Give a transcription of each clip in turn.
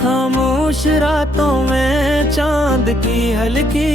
खामोश रातों में चांद की हल्की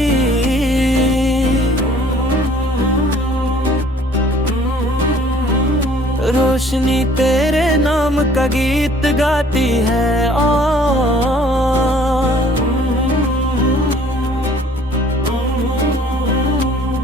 रोशनी तेरे नाम का गीत गाती है और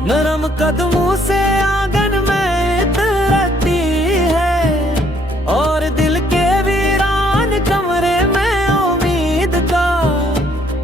नरम कदमों से आंगन में इतरती है और दिल के वीरान कमरे में उम्मीद का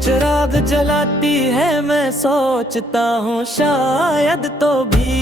चिराग जलाती है। मैं सोचता हूँ शायद तो भी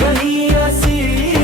कहीं ऐसी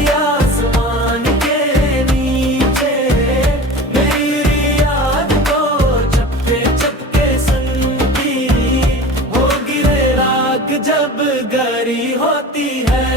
आसमान के नीचे मेरी याद को चपके चपके सुनती हो गिरे राग जब गरी होती है।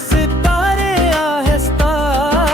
सितारे आहिस्ता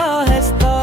आहिस्ता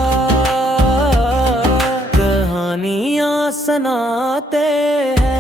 कहानियां सुनाते हैं।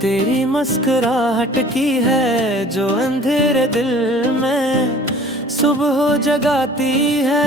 तेरी मुस्कुराहट की है जो अंधेरे दिल में सुबह जगाती है।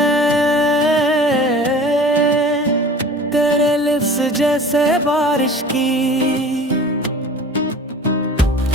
तेरे लिप्स जैसे बारिश की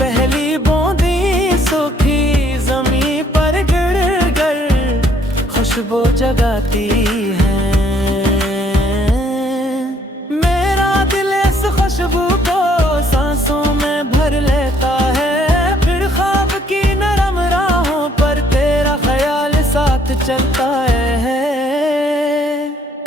पहली बूंदी सूखी जमीन पर गिर कर खुशबू जगाती है। मेरा दिल इस खुशबू को सांसों में भर लेता है। फिर ख्वाब की नरम राहों पर तेरा ख्याल साथ चलता है।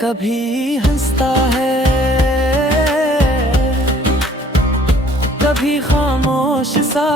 कभी हंसता है कभी खामोश सा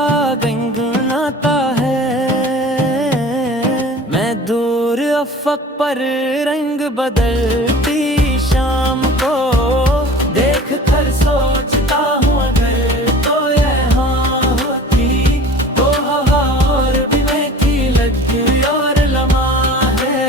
गुनगुनाता है। मैं दूर अफ़क़ पर रंग बदलती शाम को देख कर सोचता हूँ अगर तो यहाँ होती तो हवा और भी महकी लगती और लम्हे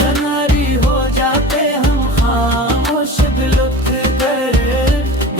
सनहरी हो जाते हम खामोश दिल कर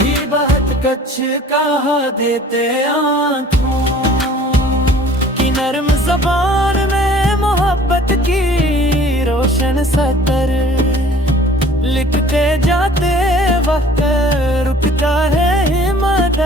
भी बहुत कच्छ कहा देते आँखों की नरम ज़बान में मोहब्बत की रोशन सतर लिखते जाते वक्त रुकता है हिम्मत।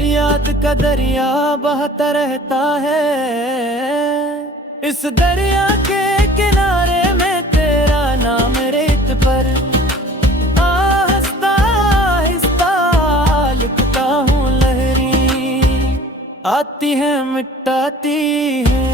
याद का दरिया बहता रहता है। इस दरिया के किनारे में तेरा नाम रेत पर आहिस्ता आहिस्ता लिखता हूँ। लहरी आती है मिटाती है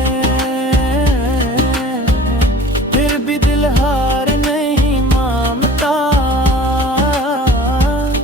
फिर भी दिल हार नहीं मानता।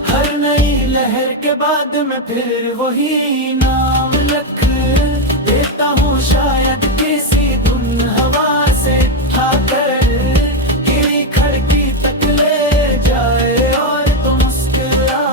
हर नई लहर के बाद में फिर वही नाम लिख देता हूँ। शायद किसी धुन हवा से उठाकर गिरी खिड़की तक ले जाए और तुम मुस्कुरा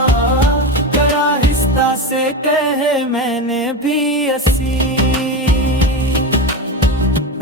कर आहिस्ता से कहे मैंने भी ऐसी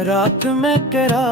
रात में करा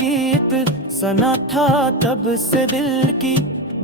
गीत सुना था। तब से दिल की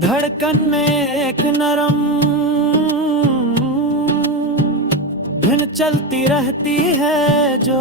धड़कन में एक नरम धुन चलती रहती है जो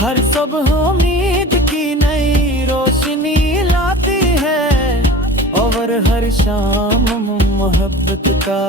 हर सुबह उम्मीद की नई रोशनी लाती है और हर शाम मोहब्बत का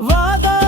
वादा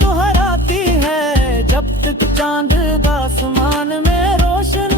दोहराती है। जब तक चांद आसमान में रोशन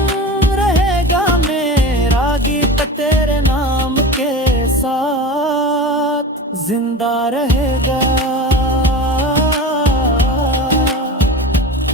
रहेगा मेरा गीत तेरे नाम के साथ जिंदा रहेगा।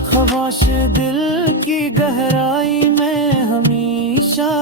ख्वाहिश दिल की गहराई में हमेशा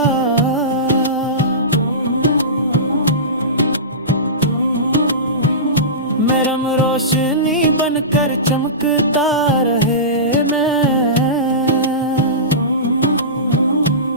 नरम रोशनी बनकर चमकता रहे। मैं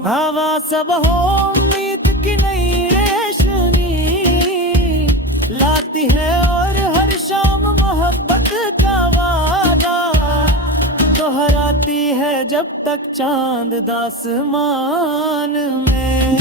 हवा सब हो उम्मीद की नई रोशनी लाती है और हर शाम मोहब्बत का वादा दोहराती है। जब तक चांद आसमान में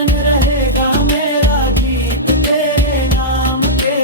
रोशन रहेगा मेरा गीत तेरे नाम के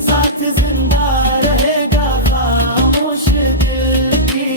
साथ, जिंदा रहेगा खामोश दिल की,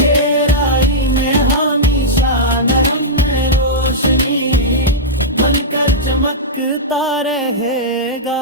तेरा ही में हमेशा नरम में रोशनी बनकर चमकता रहेगा।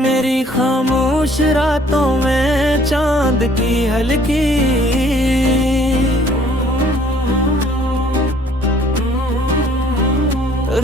मेरी खामोश रातों में चांद की हल्की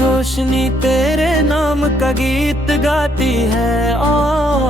रोशनी तेरे नाम का गीत गाती है, और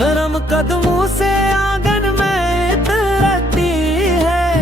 नरम कदमों से आंगन में इतरती है,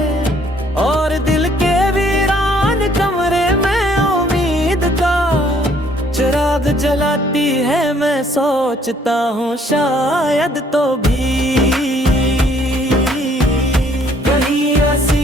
और दिल के वीरान कमरे में उम्मीद का चिराग जलाती है। मैं सोचता हूँ शायद तो भी कहीं ऐसी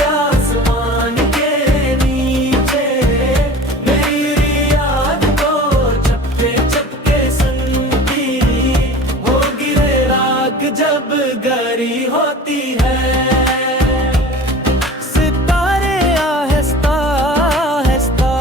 आसमान के नीचे मेरी याद को चपके चपके सुनती हो, गिरे राग जब गरी होती है, सितारे आहिस्ता आहिस्ता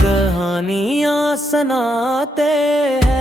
कहानियां सुनाते हैं।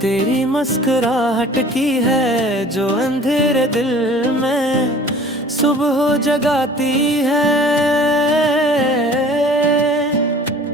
तेरी मुस्कुराहट की है जो अंधेरे दिल में सुबह जगाती है,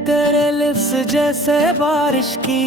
तेरे लिप्स जैसे बारिश की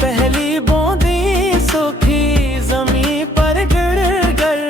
पहली बूंदी सूखी जमीन पर गिर कर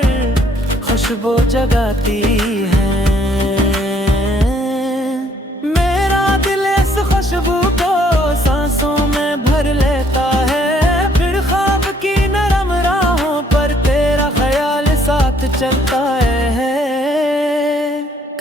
खुशबू जगाती है। मेरा दिल इस खुशबू को सांसों में भर लेता है, फिर ख्वाब की नरम राहों पर तेरा ख्याल साथ चलता है,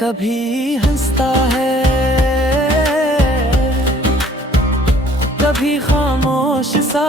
कभी हंसता है कभी खामोश सा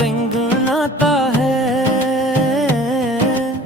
गुनगुनाता है।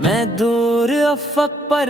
मैं दूर अफक पर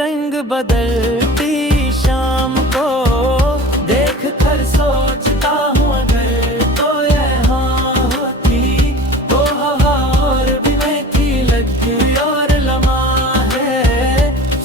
रंग बदलती शाम को देख कर सोचता हूँ, अगर तो यहाँ होती तो हवा और भी महकी लगती, और लम्हे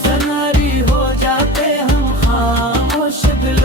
सनहरी हो जाते हम खामोश दिल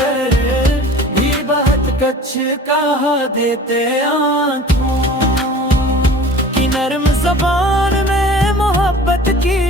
कर भी बहुत कच्छ कहा देते आँखों की नरम ज़बान में मोहब्बत की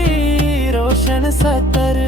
रोशन सतर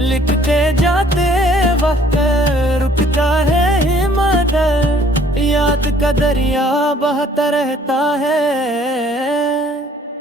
लिखते जाते वक्त रुकता है हिम्मत, याद का दरिया बहता रहता है।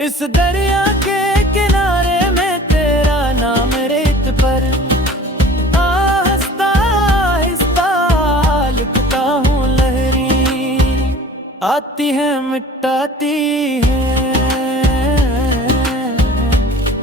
इस दरिया के किनारे में तेरा नाम रेत पर आहिस्ता आहिस्ता लिखता हूँ, लहरी आती है मिटाती है,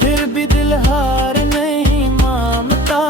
फिर भी दिल हार नहीं मानता।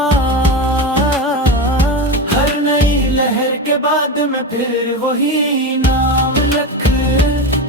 हर नई लहर के बाद मैं फिर वही नाम लिख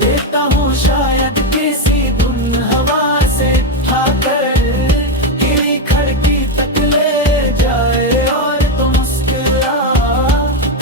देता हूँ, शायद किसी धुन हवा से उठाकर गिरी खिड़की तक ले जाए, और तो मुस्कुरा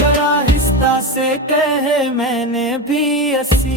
कर आहिस्ता से कहे मैंने भी ऐसी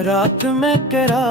रात में करा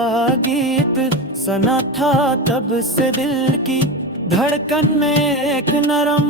गीत सुना था, तब से दिल की धड़कन में एक नरम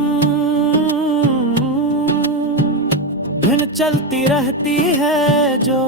धुन चलती रहती है, जो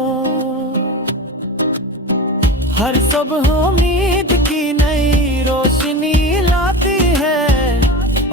हर सुबह उम्मीद की नई रोशनी लाती है,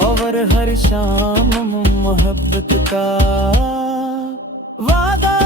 और हर शाम मोहब्बत का वादा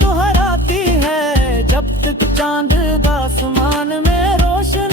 दोहराती है। जब तक चांद आसमान में रोशन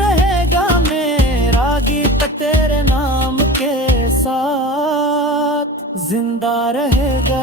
रहेगा मेरा गीत तेरे नाम के साथ जिंदा रहेगा।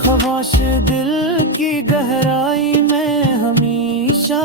खवा खामोश दिल की गहराई में हमेशा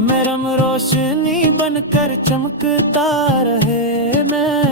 नरम रोशनी बनकर चमकता रहे मैं।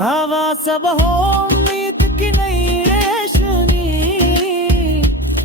हवा सब हो उम्मीद की नई रोशनी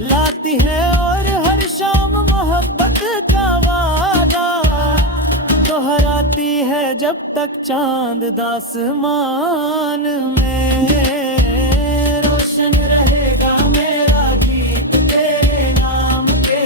लाती है और हर शाम मोहब्बत का वादा दोहराती है जब तक चांद आसमान में। रोशन रहेगा मेरा गीत तेरे नाम के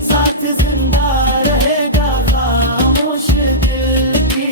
साथ, जिंदा रहेगा खामोश दिल की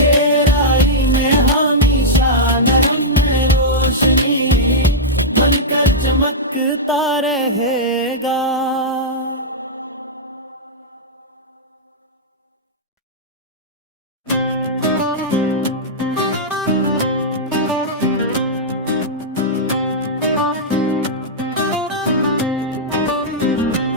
गहराई में हमेशा नरम रोशनी बनकर चमकता रहेगा।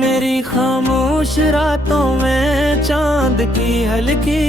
मेरी खामोश रातों में चांद की हल्की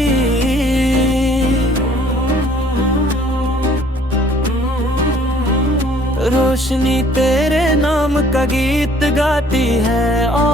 रोशनी तेरे नाम का गीत गाती है और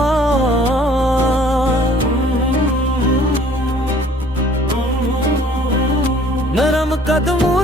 नरम कदमों